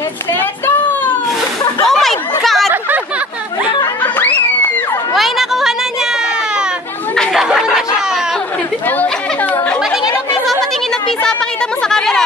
Let's go! Oh my God! Uy, nakuha na niya! Nakuha na siya! Patingin ng piso, patingin ng piso. Pakita mo sa camera.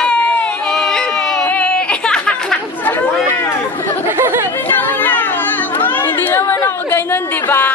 Hindi naman ako ganun, di ba?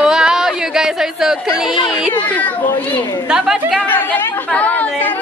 Wow, you guys are so clean. Dapat ka ganun pala rin.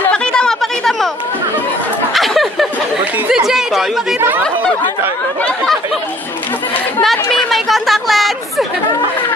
Pakita mo, pakita mo. Si JJ, pakita mo. Not me, my contact lens.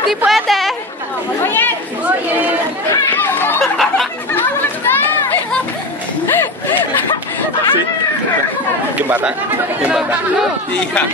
Di pwede. Yung bata? Yung bata? Iyak.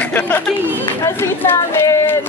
Ang sweet namin.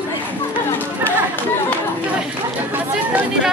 Ang sweet namin nila.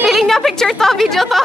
Feeling niya picture to, video to.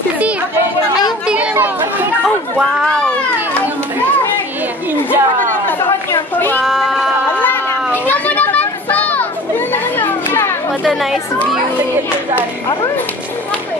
Steve, ayun tingnan mo. Oh, wow. Inja. Wow. Tingnan mo naman po. What a nice view.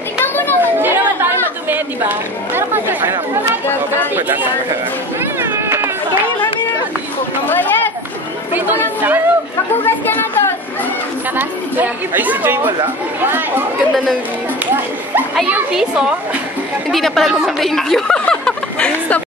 Tingnan mo naman. Hindi naman tayo madumi, di ba? Meron kasi. Yes. Dito lang siya. Maghugas ka na doon. Kaba? Ay, si Jay wala. Ganda ng view. Ay, yung piso. Hindi na pala gumanda yung view.